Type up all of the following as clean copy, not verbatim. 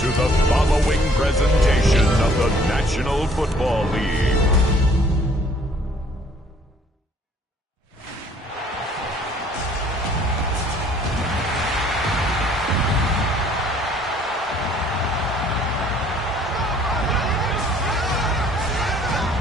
to the following presentation of the National Football League.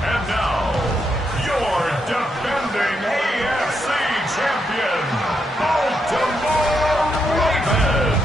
And now, your defending AFC champion, Baltimore Ravens.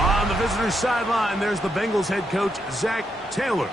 On the visitor's sideline, there's the Bengals head coach, Zac Taylor.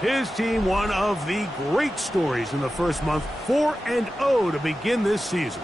His team, one of the great stories in the first month, 4-0 to begin this season.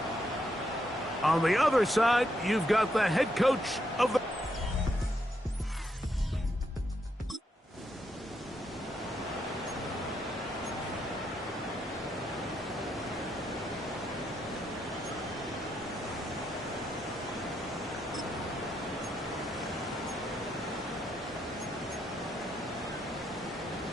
On the other side, you've got the head coach of the...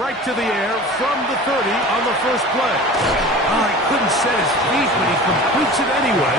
Right to the air from the 30 on the first play. Oh, he couldn't set his feet, but he completes it anyway.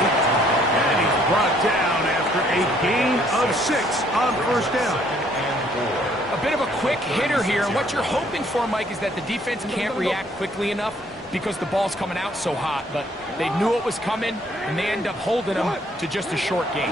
And he's brought down after a gain of 6 on first down. A bit of a quick hitter here, and what you're hoping for, Mike, is that the defense can't react quickly enough because the ball's coming out so hot, but they knew it was coming, and they end up holding them to just a short gain.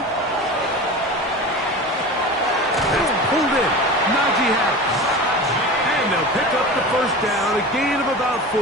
That's pulled in. Najee Harris. And they'll pick up the first down, a gain of about 4.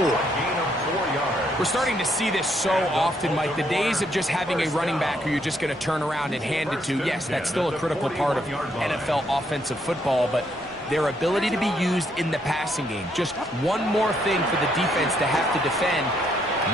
We're starting to see this so often, Mike. The days of just having a running back who you're just going to turn around and hand it to, yes, that's still a critical part of NFL offensive football, but their ability to be used in the passing game, just one more thing for the defense to have to defend,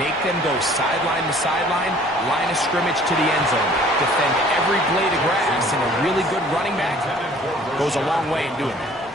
make them go sideline to sideline, line of scrimmage to the end zone, defend every blade of grass, and a really good running back goes a long way in doing that.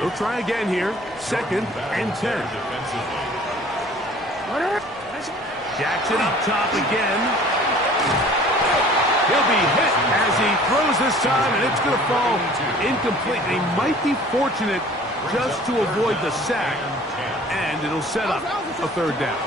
They'll try again here. 2nd and 10. Jackson up top again. He'll be hit as he throws this time, and it's going to fall incomplete. He might be fortunate just to avoid the sack, and it'll set up a 3rd down.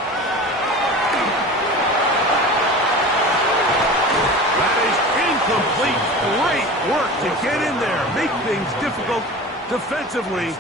That is incomplete. Great work to get in there, make things difficult defensively,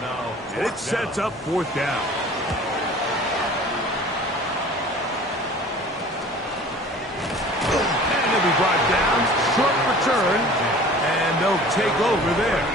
and it sets up 4th down. And they'll be brought down, short return, and they'll take over there.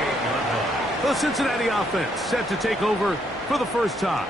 The Cincinnati offense set to take over for the first time.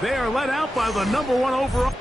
They are led out by the number 1 overall.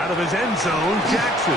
Out of his end zone, Jackson.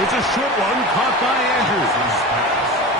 It's a short one caught by Andrews.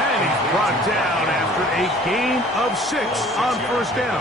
And he's brought down after a gain of 6 on first down.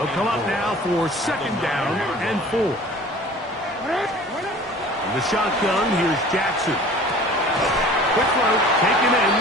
They'll come up now for 2nd down and 4. In the shotgun, here's Jackson. Quick throw, taken in.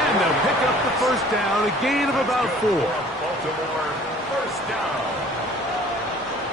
And they'll pick up the first down, a gain of about 4. Baltimore, first down.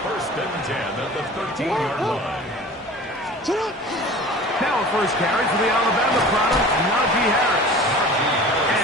1st and 10 at the 13-yard line. Now a first carry for the Alabama product, Najee Harris.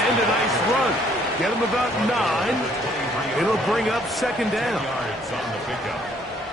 And a nice run. Get him about 9. It'll bring up 2nd down. Yards on the pickup.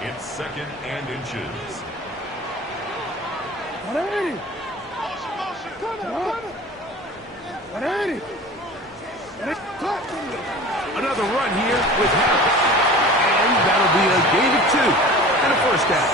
It's 2nd and inches. Another run here with Harris. And that'll be a gain of 2 and a first down.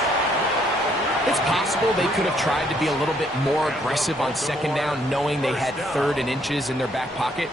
It's possible they could have tried to be a little bit more aggressive on 2nd down, knowing they had 3rd and inches in their back pocket.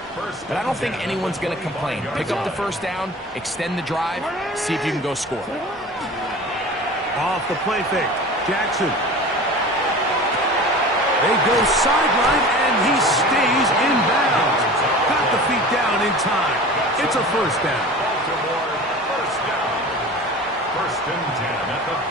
But I don't think anyone's going to complain. Pick up the first down, extend the drive, see if you can go score. Off the play fake, Jackson. They go sideline, and he stays in bounds. Got the feet down in time. It's a first down. Baltimore, first down.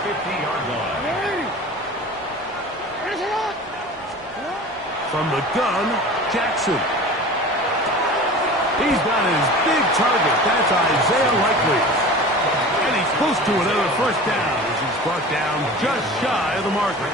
50-yard line. From the gun, Jackson. He's got his big target. That's Isaiah Likely. And he's close to another first down as he's brought down just shy of the marker.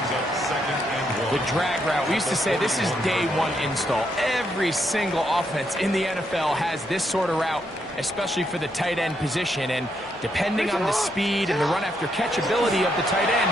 The drag route. We used to say this is day one install. Every single offense in the NFL has this sort of route, especially for the tight end position. And depending on the speed and the run after catch ability of the tight end,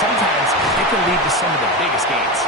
sometimes it can lead to some of the biggest gains.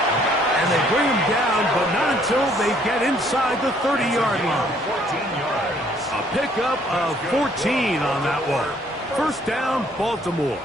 And they bring him down, but not until they get inside the 30-yard line. 14 yards. A pickup of 14 on that one. First down, Baltimore.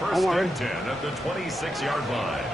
First and 10 at the 26-yard line.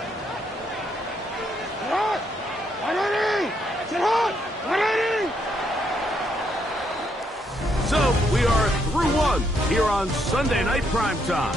So we are through one here on Sunday Night Primetime.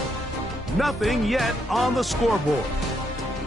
Nothing yet on the scoreboard.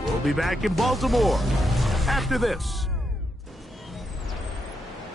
We'll be back in Baltimore after this.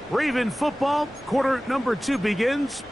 Raven football, quarter number 2 begins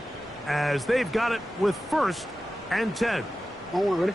as they've got it with first and 10. Ready?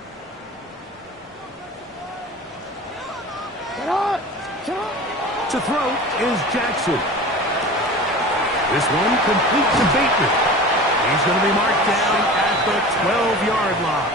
To throw is Jackson. This one complete to Bateman. He's going to be marked down at the 12-yard line.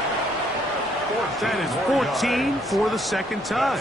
That is 14 for the second time.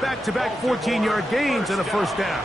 Back-to-back 14-yard gains and a first down.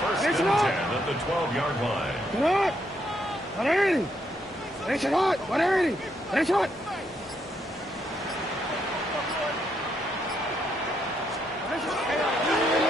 First and 10 at the 12-yard line.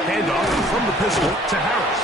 Handoff from the pistol to Harris.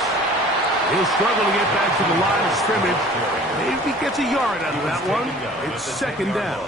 He'll struggle to get back to the line of scrimmage. Maybe gets a yard out of that one. It's second down.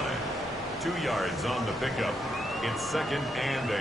2 yards on the pickup. It's second and 8.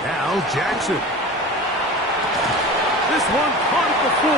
Now Jackson. This one caught at the 4.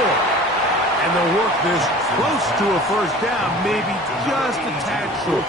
And they'll work this close to a first down, maybe just a tad short.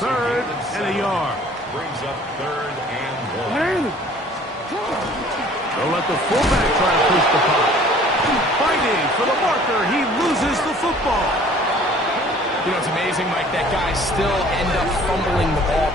Third and a yard. Brings up third and 1. They'll let the fullback try to push the punt. Fighting for the marker, he loses the football. You know, it's amazing, Mike, that guys still end up fumbling the ball.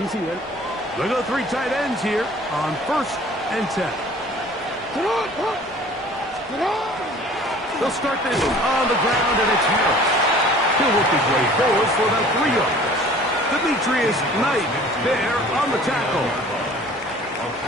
DC, ready? They go 3 tight ends here on first and 10. They'll start this on the ground, and it's Harris. He'll work his way forward for about 3 yards. Demetrius Knight there on the tackle.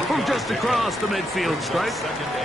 From just across the midfield stripe,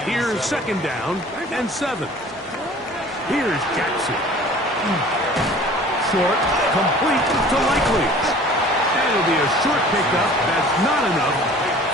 here's second down and 7. Here's Jackson. Short, complete to Likely. And it'll be a short pickup. That's not enough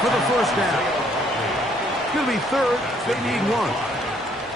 for the first down. It's going to be third. They need 1.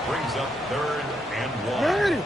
Brings up third and 1. They'll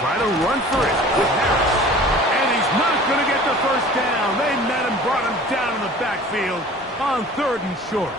try to run for it with Harris. And he's not going to get the first down. They met him, brought him down in the backfield on third and short.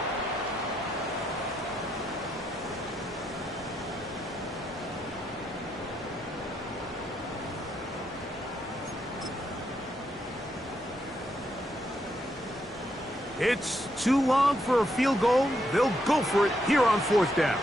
It's too long for a field goal. They'll go for it here on fourth down.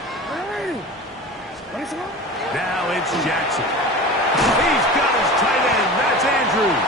Now it's Jackson. He's got his tight end. That's Andrews.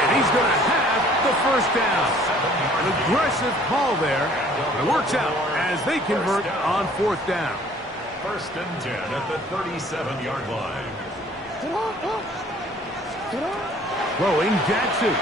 And he's going to have the first down. An aggressive call there. It works out as they convert on fourth down. First and 10 at the 37-yard line. Throwing Jackson.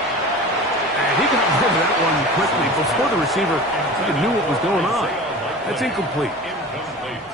And he got rid of that one quickly before the receiver even knew what was going on. That's incomplete.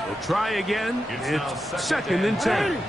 They'll try again. It's second and 10.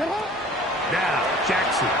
Now, Jackson.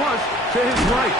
Flush to his right.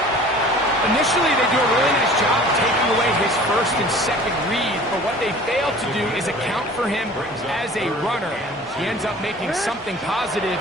Initially, they do a really nice job taking away his first and second read, but what they fail to do is account for him as a runner. He ends up making something positive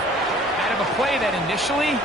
out of a play that initially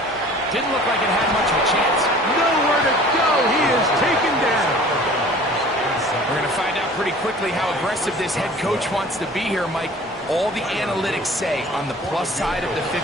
didn't look like it had much of a chance. Nowhere to go. He is taken down. We're going to find out pretty quickly how aggressive this head coach wants to be here, Mike. All the analytics say on the plus side of the 50,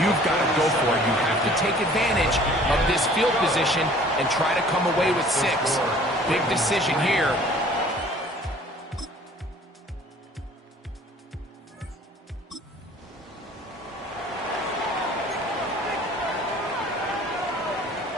you've got to go for it. You have to take advantage of this field position and try to come away with 6. Big decision here.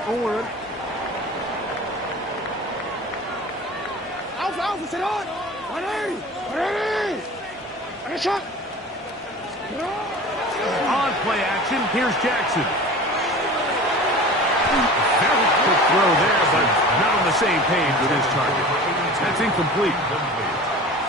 Onward. Alpha, sit on! Ready! And a shot! On play action, here's Jackson. Very quick throw there, but not on the same page with his target. That's incomplete.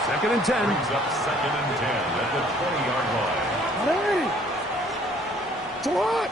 2nd and 10. Brings up 2nd and 10 at the 20-yard line. Ready! To what?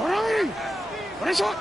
Ready! And a shot!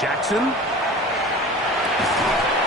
Jackson.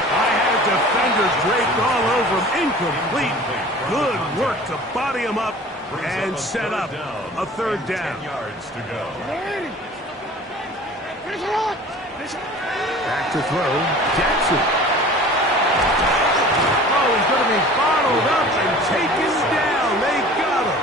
High-headed defenders draped all over him. Incomplete. Good work to body him up and set up a 3rd down. 10 yards to go. Ready! And a shot! Back to throw. Jackson. Oh, he's going to be bottled up and taken down. They got him.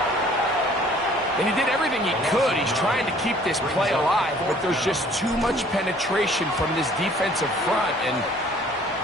And he did everything he could. He's trying to keep this play alive, but there's just too much penetration from this defensive front, and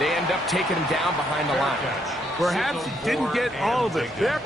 they end up taking him down behind the line. Perhaps he didn't get all of it. There.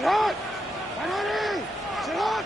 Shot! Ready! Shot!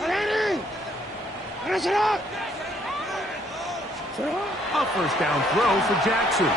Ready! And a shot! A 1st down throw for Jackson.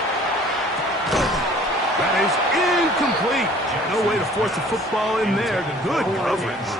That is incomplete. No way to force the football in there. Good coverage.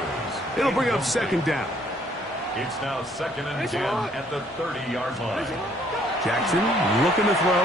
It'll bring up 2nd down. It's now 2nd and 10 at the 30-yard line. Jackson looking to throw.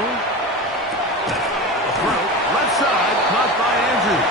A throw. Left side. Caught by Andrews.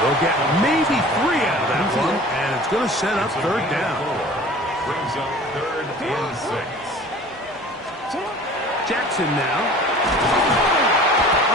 They'll get maybe 3 out of that one, and it's going to set up 3rd down. Brings up 3rd and 6. Jackson now.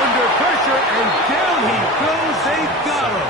Under pressure, and down he goes. They got him.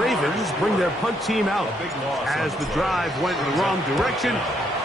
Ravens bring their punt team out. As the drive went in the wrong direction,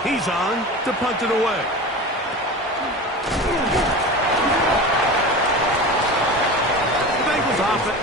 he's on to punt it away. The Bengals off it.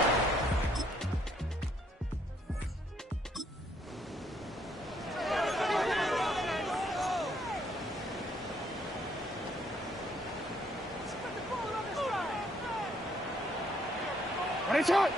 Ready, shot!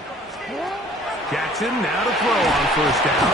Jackson now to throw on 1st down.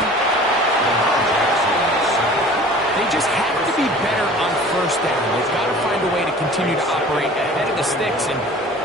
They just have to be better on 1st down. They've got to find a way to continue to operate ahead of the sticks, and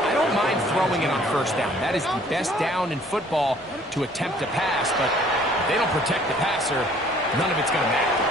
I don't mind throwing it on 1st down. That is the best down in football to attempt to pass, but if they don't protect the passer, none of it's going to matter.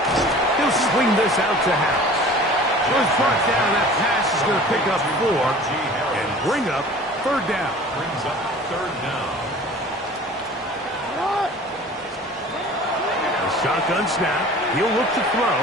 He'll swing this out to Harris. First brought down, that pass is going to pick up 4 and bring up 3rd down. Brings up 3rd down. A shotgun snap. He'll look to throw.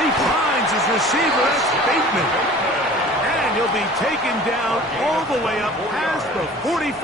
He finds his receiver. That's Bateman. And he'll be taken down all the way up past the 45.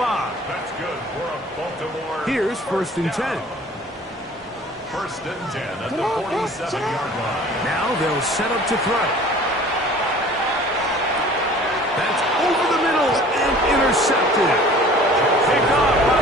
That's good for a Baltimore. Here's 1st and 10. 1st and 10 at the 47-yard line. Now they'll set up to throw. That's over the middle and intercepted. Picked off by...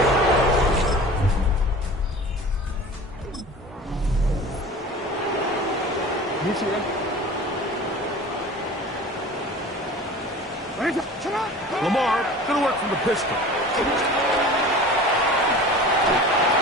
Lamar going to work from the pistol.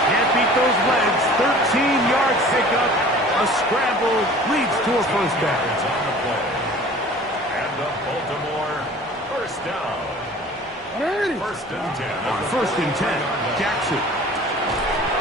Can't beat those legs. 13-yard pickup. A scramble leads to a 1st down. On the play. And the Baltimore 1st down. 1st and 10. On 1st and 10, Jackson.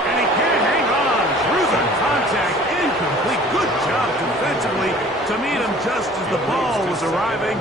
And he can't hang on through the contact. Incomplete. Good job defensively to meet him just as the ball was arriving.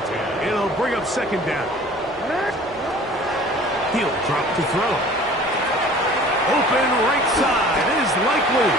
It'll bring up 2nd down. He'll drop to throw. Open right side is likely.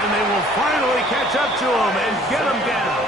And they will finally catch up to him and get him down.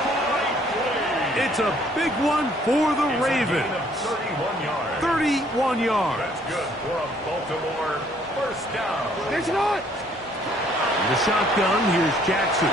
It's It's a big one for the Ravens. 31 yards. 31 yards. That's good for a Baltimore first down. It's not. In the shotgun, here's Jackson.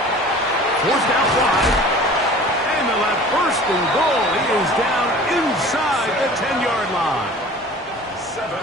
Forced out wide. And they'll have first and goal. He is down inside the 10-yard line.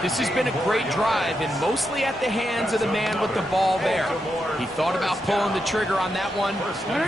This has been a great drive, and mostly at the hands of the man with the ball there. He thought about pulling the trigger on that one,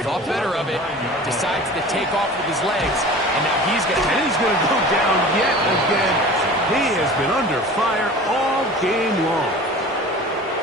thought better of it, decides to take off with his legs, and now he's going to go down yet again. He has been under fire all game long.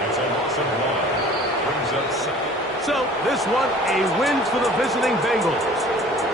It's a loss of 1. Brings up second. So, this one, a win for the visiting Bengals.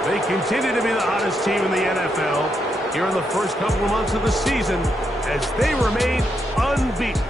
They continue to be the hottest team in the NFL here in the first couple of months of the season as they remain unbeaten.